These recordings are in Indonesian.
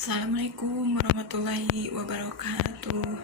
Assalamualaikum warahmatullahi wabarakatuh.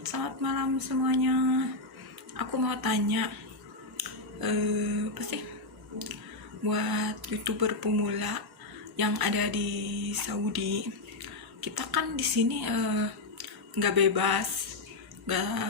Selamat malam semuanya. Aku mau tanya, apa sih buat youtuber pemula yang ada di Saudi? Kita kan di sini nggak bebas, nggak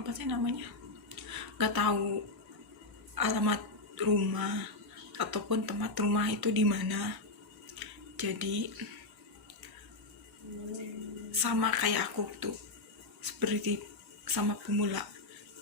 apa sih namanya, nggak tahu alamat rumah ataupun tempat rumah itu di mana. Jadi sama kayak aku tuh, seperti sama pemula.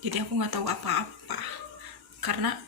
Jadi aku nggak tahu apa-apa karena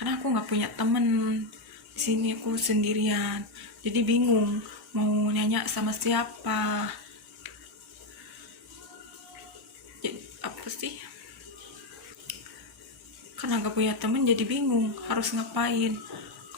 karena aku nggak punya temen di sini, aku sendirian. Jadi bingung mau nanya sama siapa. Jadi, apa sih? Karena nggak punya temen jadi bingung harus ngapain.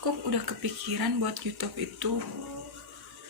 Aku udah kepikiran buat YouTube itu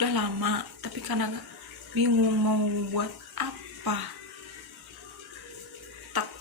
udah lama, tapi karena bingung mau buat apa, tak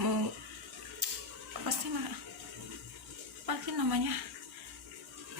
mau apa sih namanya,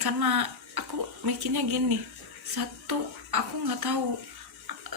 karena aku mikirnya gini, satu aku nggak tahu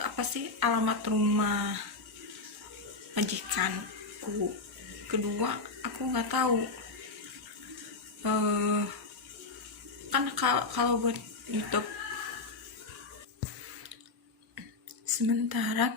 apa sih alamat rumah majikanku, kedua aku nggak tahu kan kalau buat YouTube sementara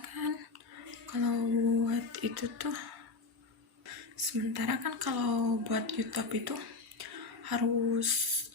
kan kalau buat YouTube itu harus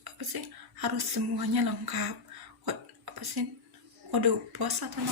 apa sih, harus semuanya lengkap. Apa sih kode pos atau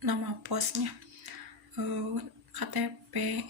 nama posnya, KTP,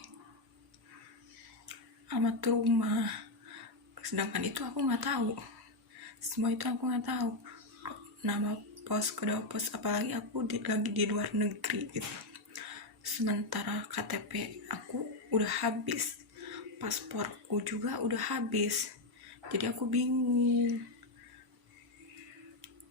alamat rumah. Sedangkan itu aku nggak tahu, semua itu aku nggak tahu, nama pos, kode pos, apalagi aku lagi di luar negeri gitu. Sementara KTP aku udah habis, pasporku juga udah habis. Jadi aku bingung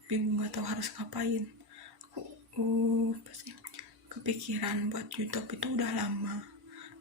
nggak tahu harus ngapain. Aku pasti kepikiran buat YouTube itu udah lama,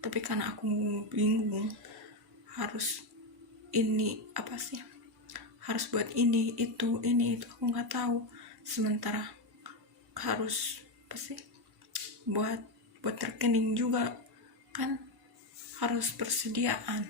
tapi karena aku bingung harus harus buat ini itu aku nggak tahu. Sementara harus buat rekening juga kan harus persediaan.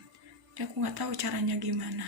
Jadi aku nggak tahu caranya gimana.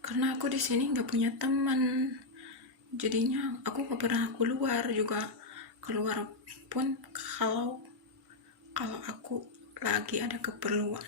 Karena aku di sini nggak punya teman, jadinya aku nggak pernah keluar juga. Keluar pun kalau aku lagi ada keperluan,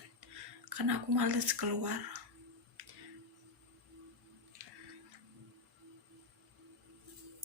karena aku males keluar.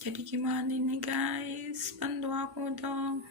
Jadi gimana ini guys, bantu aku dong.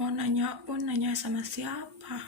Mau nanya pun nanya sama siapa,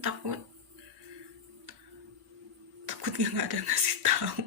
takut dia nggak ada ngasih tahu.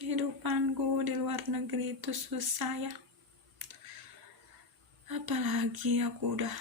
Kehidupanku di luar negeri itu susah ya, apalagi aku udah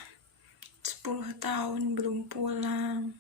10 tahun belum pulang.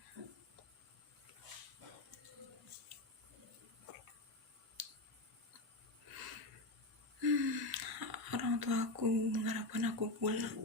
Orang tua aku mengharapkan aku pulang,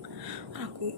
aku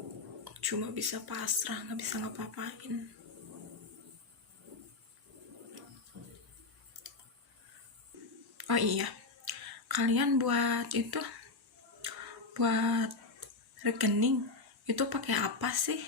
cuma bisa pasrah, nggak bisa ngapa-ngapain. Oh iya, kalian buat rekening itu pakai apa sih?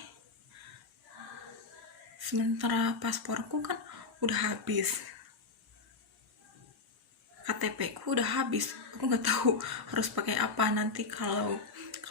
Sementara pasporku kan udah habis, KTP ku udah habis, aku nggak tahu harus pakai apa nanti kalau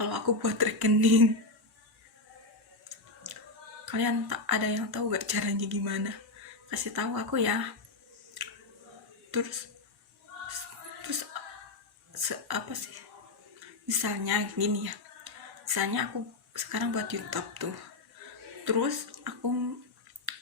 aku buat rekening. Kalian ada yang tahu gak caranya gimana? Kasih tahu aku ya. Terus apa sih? Misalnya gini ya. Misalnya aku sekarang buat YouTube tuh. Terus aku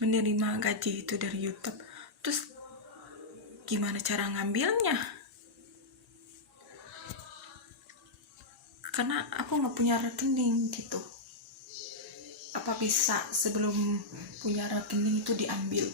menerima gaji itu dari YouTube. Terus gimana cara ngambilnya? Karena aku nggak punya rekening gitu. Apa bisa sebelum punya rekening itu diambil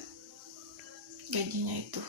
gajinya itu?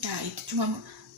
Ya itu cuma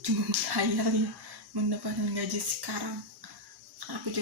menghayal ya. mendapatkan gaji sekarang. Aku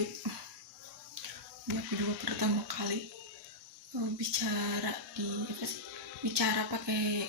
juga pertama kali bicara pakai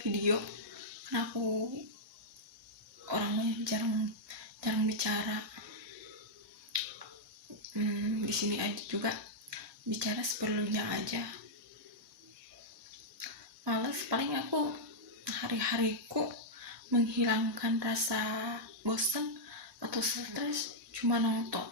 video, karena aku orangnya jarang bicara. Di sini aja juga bicara seperlunya aja. Males, paling aku hari-hariku menghilangkan rasa bosan atau stres cuma nonton.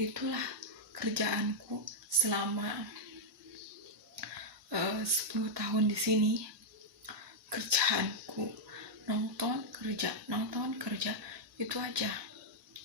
Itulah kerjaanku selama 10 tahun di sini. Kerjaanku nonton kerja itu aja.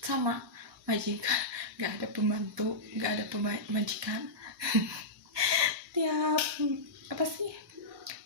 Sama majikan, gak ada pembantu, gak ada majikan.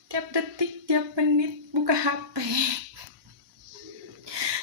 tiap detik, tiap menit buka HP.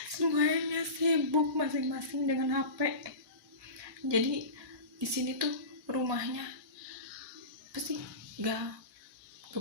Semuanya sibuk masing-masing dengan HP. Jadi di sini tuh rumahnya gak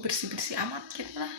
bersih amat gitu lah.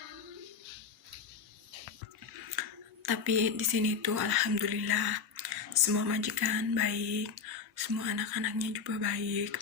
Tapi di sini tuh alhamdulillah semua majikan baik, semua anak-anaknya juga baik.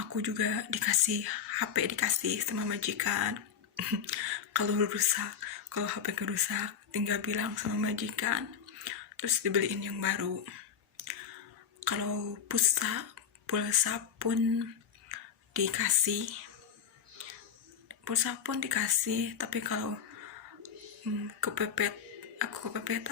Aku juga dikasih HP sama majikan. Kalau HP rusak tinggal bilang sama majikan, terus dibeliin yang baru. Kalau pulsa pun dikasih, tapi kalau kepepet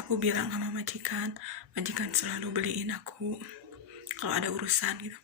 aku bilang sama majikan selalu beliin aku kalau ada urusan gitu.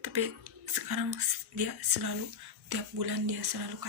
Tapi sekarang dia selalu tiap bulan dia selalu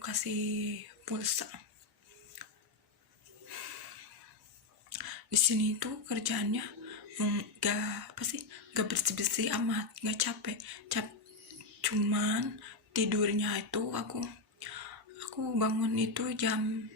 kasih pulsa. Di sini tuh kerjaannya gak bersih amat, gak capek. Cuman tidurnya itu aku bangun itu jam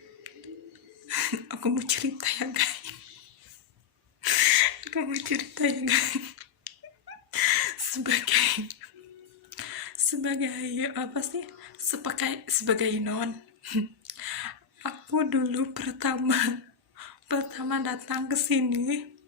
aku mau cerita ya guys. Sebagai non. Aku dulu pertama datang ke sini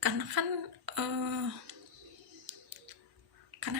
karena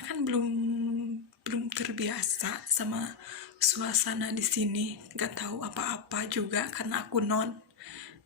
kan belum terbiasa sama suasana di sini, nggak tahu apa-apa juga karena aku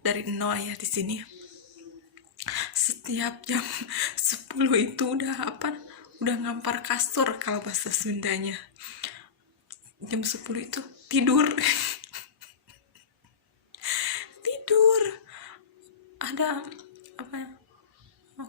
dari nol ya di sini. Setiap jam 10 itu udah ngampar kasur kalau bahasa Sundanya. Jam 10 itu tidur. Ada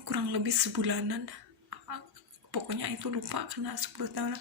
kurang lebih sebulanan, pokoknya itu lupa karena 10 tahun.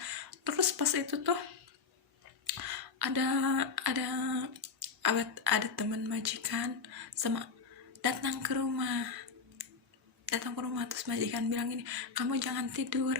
Terus pas itu tuh ada teman majikan sama datang ke rumah, terus majikan bilang gini, kamu jangan tidur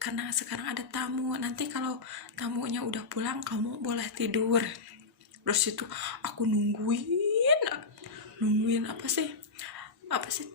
karena sekarang ada tamu, nanti kalau tamunya udah pulang kamu boleh tidur. Terus itu aku nungguin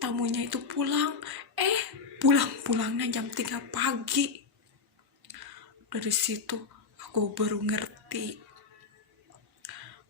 tamunya itu pulang. Pulangnya jam 3 pagi. Dari situ aku baru ngerti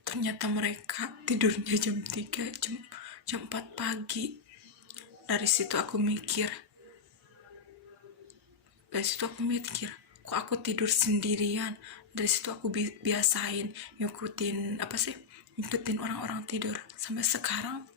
ternyata mereka tidurnya jam 3, jam 4 pagi. Dari situ aku mikir, kok aku tidur sendirian. Dari situ aku biasain ngikutin orang-orang tidur sampai sekarang.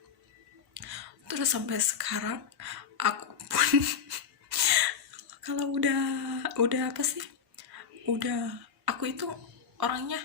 Terus sampai sekarang aku pun kalau udah aku itu orangnya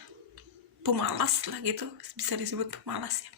pemalas lah gitu, bisa disebut pemalas ya.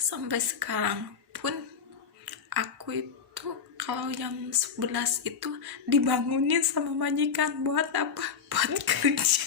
Sampai sekarang pun aku itu kalau jam 11 itu dibangunin sama majikan. Buat apa? Buat kerja.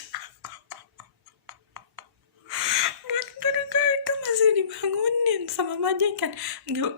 Itu masih dibangunin sama majikan.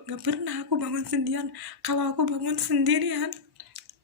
Gak pernah aku bangun sendirian. Kalau aku bangun sendirian,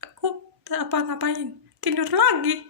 aku ngapain? Tidur lagi.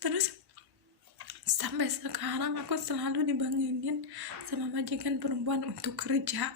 Terus sampai sekarang aku selalu dibangunin sama majikan perempuan untuk kerja.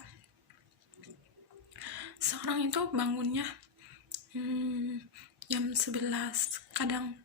Seorang itu bangunnya jam 1 11, kadang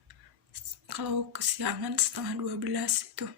kalau kesiangan setengah 12 itu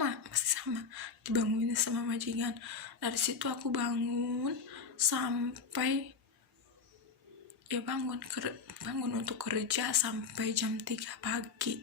masih sama dibangunin sama majikan. Dari situ aku bangun sampai bangun untuk kerja sampai jam 3 pagi.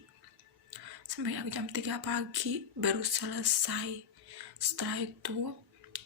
Sampai jam 3 pagi baru selesai.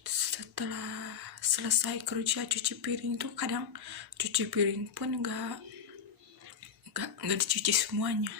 Setelah selesai kerja cuci piring tuh, kadang cuci piring pun nggak dicuci semuanya,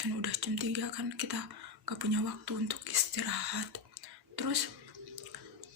kan udah jam 3 kan, kita gak punya waktu untuk istirahat. Terus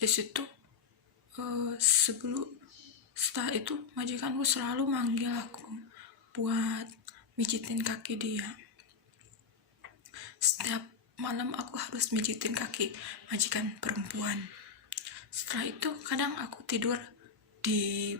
di situ setelah itu majikanku selalu manggil aku buat mijitin kaki dia. Setiap malam aku harus mijitin kaki majikan perempuan. Setelah itu kadang aku tidur di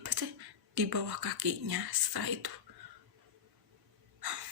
bawah kakinya. Setelah itu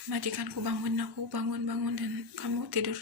majikanku bangun dan kamu tidur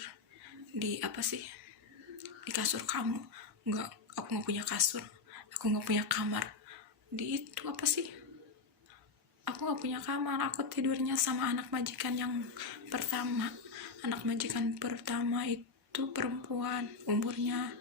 di di kasur kamu. Enggak, aku nggak punya kasur, aku nggak punya kamar di itu aku nggak punya kamar. Aku tidurnya sama anak majikan yang pertama. Anak majikan pertama itu perempuan, umurnya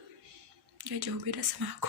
gak jauh beda sama aku.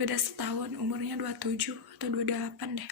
Beda setahun, umurnya 27 atau 28 deh.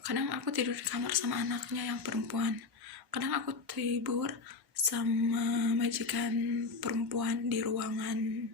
Kadang aku tidur di kamar sama anaknya yang perempuan, kadang aku tidur sama majikan perempuan di ruangan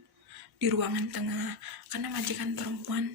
tengah, karena majikan perempuan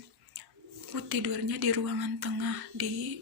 aku tidurnya di ruangan tengah di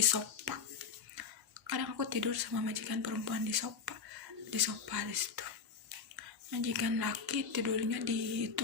sofa. Kadang aku tidur sama majikan perempuan di sofa di situ. Majikan laki tidurnya di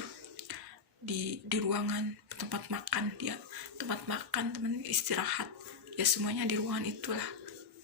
ruangan tempat makan dia, tempat makan, temen istirahat ya, semuanya di ruangan itulah,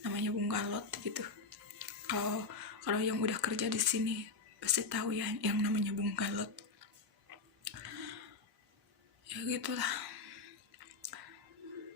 namanya bunggalot gitu. Kalau yang udah kerja di sini pasti tahu ya yang namanya bunggalot. Ya gitulah,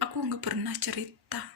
aku nggak pernah cerita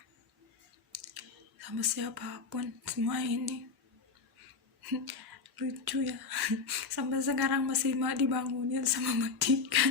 sama siapapun semua ini. Lucu ya, sampai sekarang masih dibangunin sama majikan.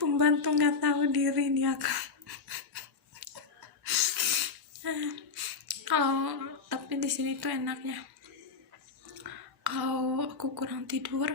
Pembantu nggak tahu diri nih aku. Tapi di sini tuh enaknya, kalau aku kurang tidur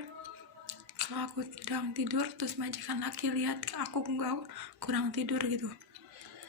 terus majikan laki lihat aku nggak kurang tidur gitu,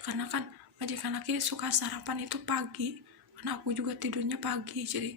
karena kan majikan laki suka sarapan itu pagi, karena aku juga tidurnya pagi. Jadi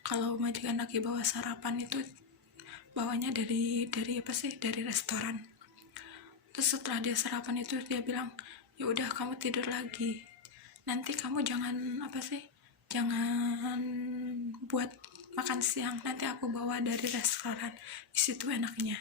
kalau majikan laki bawa sarapan itu bawanya dari restoran. Terus setelah dia sarapan itu dia bilang, ya udah kamu tidur lagi, nanti kamu jangan buat makan siang, nanti aku bawa dari restoran. Di situ enaknya.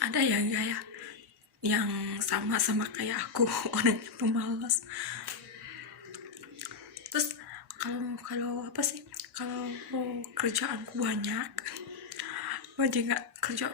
Ada ya enggak ya yang sama kayak aku, orangnya pemalas. Terus kalau kerjaanku banyak, nggak kerja.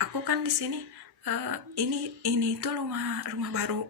Aku kan di sini ini tuh rumah baru.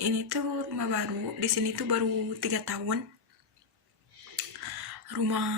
Ini tuh rumah baru di sini tuh baru 3 tahun. Rumah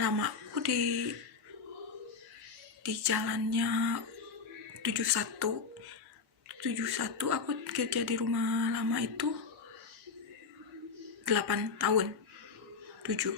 lama aku di jalannya 71 aku kerja di rumah lama itu 8 tahun, 7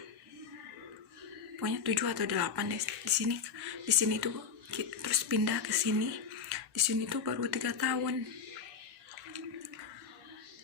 pokoknya 7 atau 8 deh. Di sini tuh terus pindah ke sini. Di sini tuh baru 3 tahun.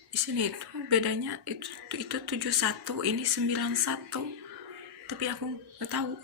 Di sini itu bedanya itu 71, ini 91. Tapi aku nggak tahu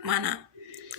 mana,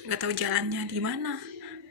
nggak tahu jalannya di mana,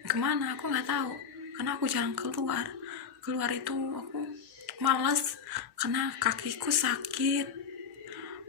kemana, aku nggak tahu, karena aku jarang keluar itu aku malas, karena kakiku sakit.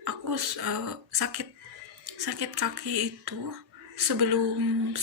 Aku sakit kaki itu sebelum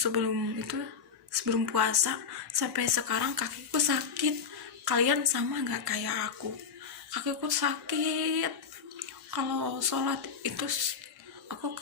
puasa, sampai sekarang kakiku sakit. Kalian sama nggak kayak aku? Kakiku sakit, kalau sholat itu aku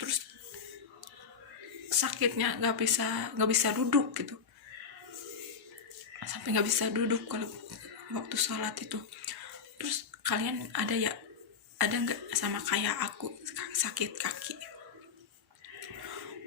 terus sakitnya nggak bisa duduk gitu. sampai nggak bisa duduk kalau waktu sholat itu. Terus kalian ada nggak sama kayak aku sakit kaki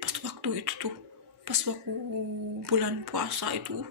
pas waktu itu tuh, pas waktu bulan puasa itu,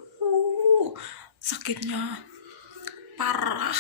sakitnya parah,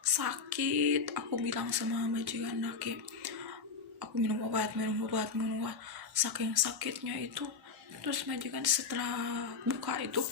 sakit. Aku bilang sama majikan laki, aku minum obat, saking sakitnya itu. Terus majikan setelah buka itu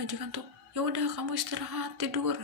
majikan tuh, ya udah kamu istirahat, tidur.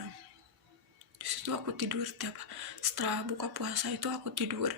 Di situ aku tidur setelah buka puasa itu aku tidur.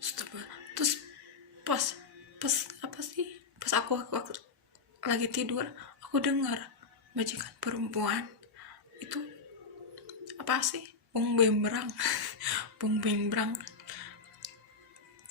Terus pas pas aku lagi tidur, aku dengar majikan perempuan itu apa sih, bong bembrang bong bembrang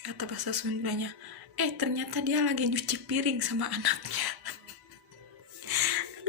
kata bahasa Sundanya. Ternyata dia lagi nyuci piring sama anaknya.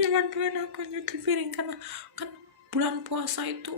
Dia bantuin aku nyuci piring karena kan bulan puasa itu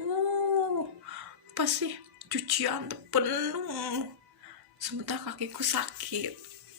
apa sih, cucian penuh, sementara kakiku sakit,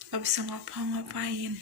gak bisa ngapa-ngapain.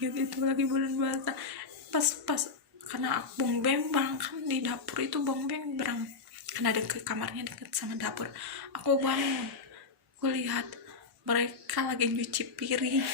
Itu lagi bulan puasa, pas karena bong bembrang kan, di dapur itu bong bembrang kan, ada ke kamarnya deket sama dapur. Aku bangun, aku lihat mereka lagi nyuci piring.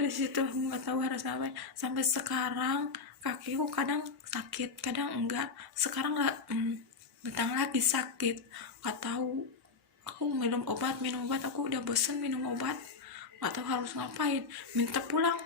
Dari situ aku nggak tahu harus apa. Sampai sekarang kakiku kadang sakit, kadang enggak. Sekarang lah datang lagi sakit, nggak tahu. Aku minum obat, aku udah bosen minum obat, nggak tahu harus ngapain. Minta pulang,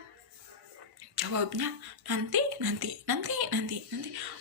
jawabnya nanti.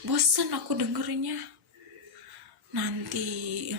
Bosen aku dengerinnya. Nanti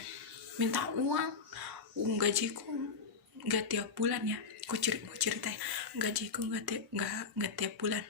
minta uang gajiku nggak tiap bulan ya. Aku cerita ya, gajiku nggak tiap bulan.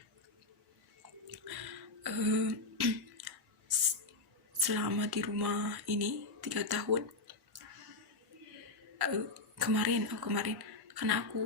Selama di rumah ini 3 tahun, kemarin karena aku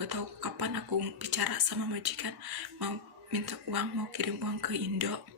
gak tahu kapan aku bicara sama majikan mau minta uang, mau kirim uang ke Indo,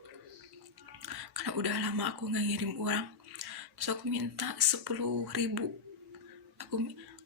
karena udah lama aku nggak ngirim uang. Terus aku minta 10.000.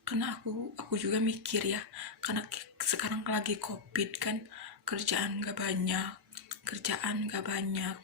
Karena aku juga mikir ya, karena sekarang lagi COVID kan, kerjaan gak banyak,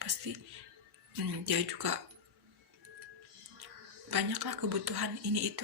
pasti dia juga banyaklah kebutuhan ini.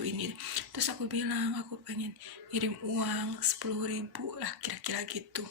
Terus aku bilang aku pengen kirim uang 10.000 lah, kira-kira gitu.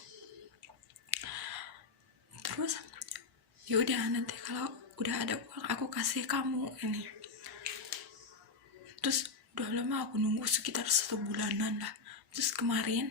Terus yaudah, nanti kalau udah ada uang aku kasih kamu ini. Terus udah lama aku nunggu, sekitar 1 bulanan lah. Terus kemarin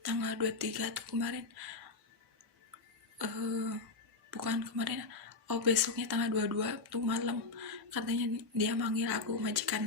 tanggal 23 tuh kemarin, besoknya tanggal 22 tuh malam, katanya dia manggil aku, majikan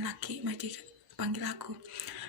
panggil aku,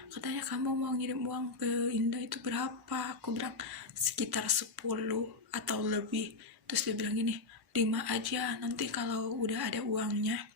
katanya kamu mau ngirim uang ke Indo itu berapa. Aku bilang sekitar 10 atau lebih. Terus dia bilang gini, 5 aja, nanti kalau udah ada uangnya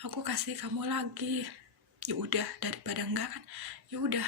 aku kasih kamu lagi. Ya udah, daripada enggak kan, ya udah.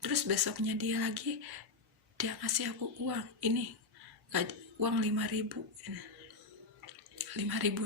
Terus besoknya dia ngasih aku uang ini, uang 5.000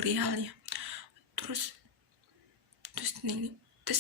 rial ya. Terus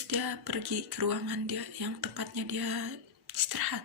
dia pergi ke ruangan dia yang tempatnya dia istirahat.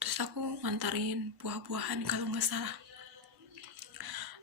Terus aku ngantarin buah-buahan kalau nggak salah.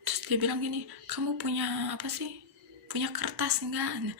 Terus dia bilang gini, kamu punya apa sih, punya kertas enggak?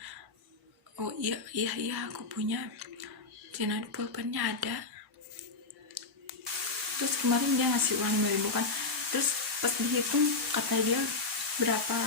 Oh iya aku punya, cina pulpennya ada. Terus kemarin dia ngasih uang 5.000 kan. Terus pas dihitung kata dia, berapa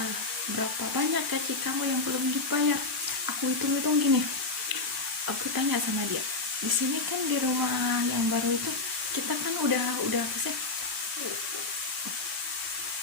banyak gaji kamu yang belum dibayar. Aku hitung gini, aku tanya sama dia, di sini kan di rumah yang baru itu kita kan udah apa sih,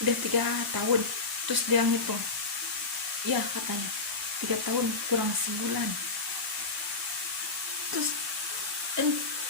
udah 3 tahun. Terus dia ngitung, ya katanya 3 tahun kurang sebulan. Terus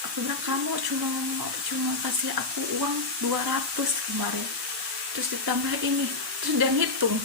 aku bilang, kamu cuma kasih aku uang 200 kemarin, terus ditambah ini. Terus dia ngitung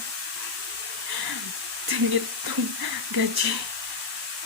gaji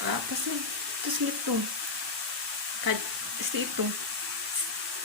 apa sih, terus ngitung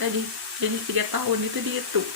jadi 3 tahun itu dihitung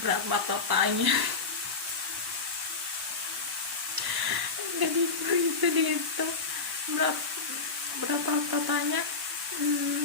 berapa totalnya. Jadi itu berapa totalnya,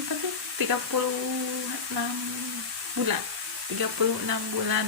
tapi 36 bulan 36 bulan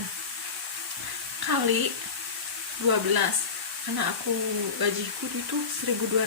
kali 12, karena aku gajiku itu 1.200,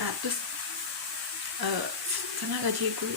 karena gaji aku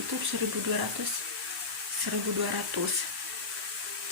itu 1.200,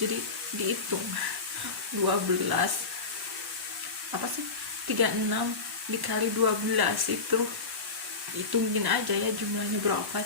jadi dihitung 12 apa sih 36 dikali 12 itu hitungin aja ya jumlahnya berapa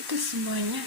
itu semuanya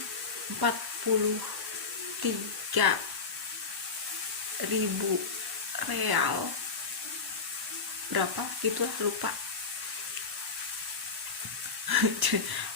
43.000 real, berapa gitulah lupa.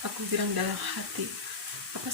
Aku bilang dalam hati, apa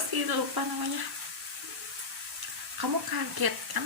sih lupa namanya. Kamu kaget kan,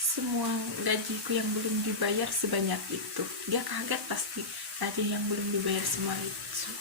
semua gajiku yang belum dibayar sebanyak itu. Dia kaget pasti, gaji yang belum dibayar semua itu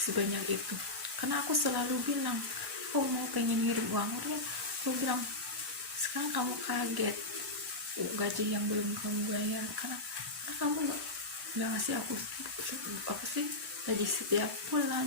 sebanyak itu. Karena aku selalu bilang, aku mau pengen ngirim uang, aku bilang sekarang kamu kaget gaji yang belum kamu bayar, karena kamu nggak ngasih aku gaji setiap bulan.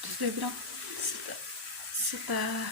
Terus dia bilang setelah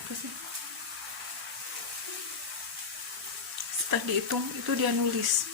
dihitung itu dia nulis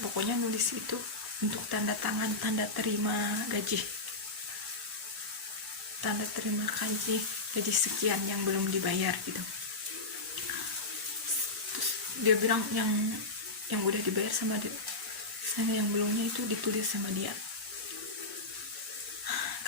pokoknya nulis itu untuk tanda tangan, tanda terima gaji gaji sekian yang belum dibayar gitu. Terus dia bilang yang udah dibayar sama dia, yang belumnya itu ditulis sama dia.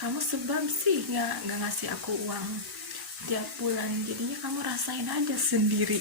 Kamu sebab sih nggak ngasih aku uang tiap bulan, jadinya kamu rasain aja sendiri,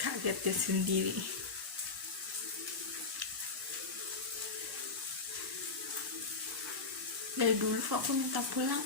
kagetnya sendiri. Dari dulu aku minta pulang,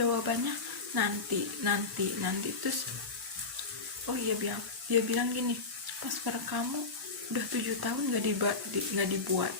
jawabannya nanti. Terus dia bilang gini, paspor kamu udah 7 tahun nggak dibuat,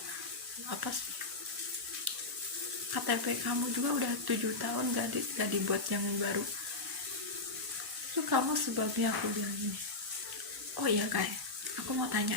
apa sih, KTP kamu juga udah 7 tahun gak dibuat yang baru, itu kamu sebabnya. Aku bilang gini, oh iya guys, aku mau tanya,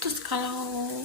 terus kalau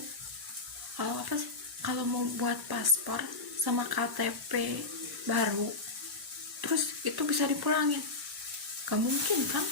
mau buat paspor sama KTP baru, terus itu bisa dipulangin? Gak mungkin kan,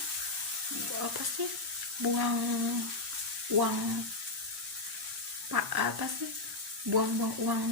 buang uang buang uang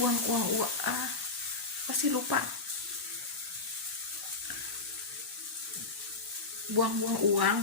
buang uang lupa, buang uang.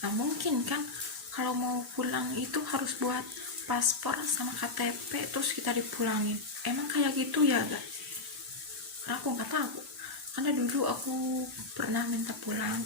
Nah mungkin kan, kalau mau pulang itu harus buat paspor sama KTP terus kita dipulangin. Emang kayak gitu ya guys? Karena aku nggak tahu, karena dulu aku pernah minta pulang,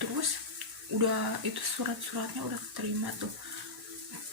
terus udah itu suratnya udah keterima tuh,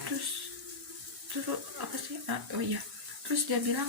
terus terus dia bilang,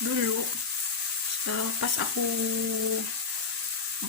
dulu pas aku 4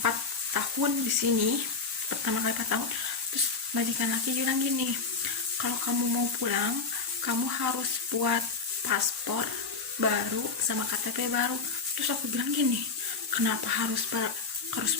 tahun di sini, pertama kali 4 tahun, terus majikan laki bilang gini, kalau kamu mau pulang kamu harus buat paspor baru sama KTP baru. Terus aku bilang gini, kenapa harus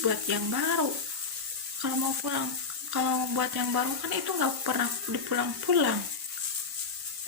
buat yang baru? Kalau mau pulang, kalau buat yang baru kan itu nggak pernah dipulang-pulang.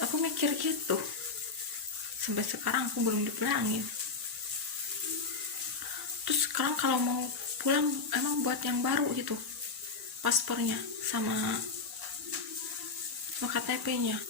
Aku mikir gitu, sampai sekarang aku belum dipulangin. Terus sekarang kalau mau pulang emang buat yang baru gitu, paspornya sama KTP-nya,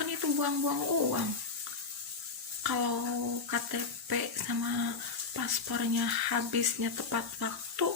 kan itu buang-buang uang. Kalau KTP sama paspornya habisnya tepat waktu,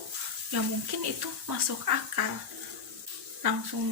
ya mungkin itu masuk akal, langsung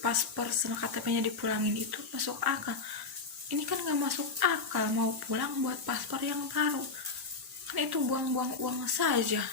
paspor sama KTP-nya dipulangin, itu masuk akal. Ini kan nggak masuk akal, mau pulang buat paspor yang baru, kan itu buang-buang uang saja.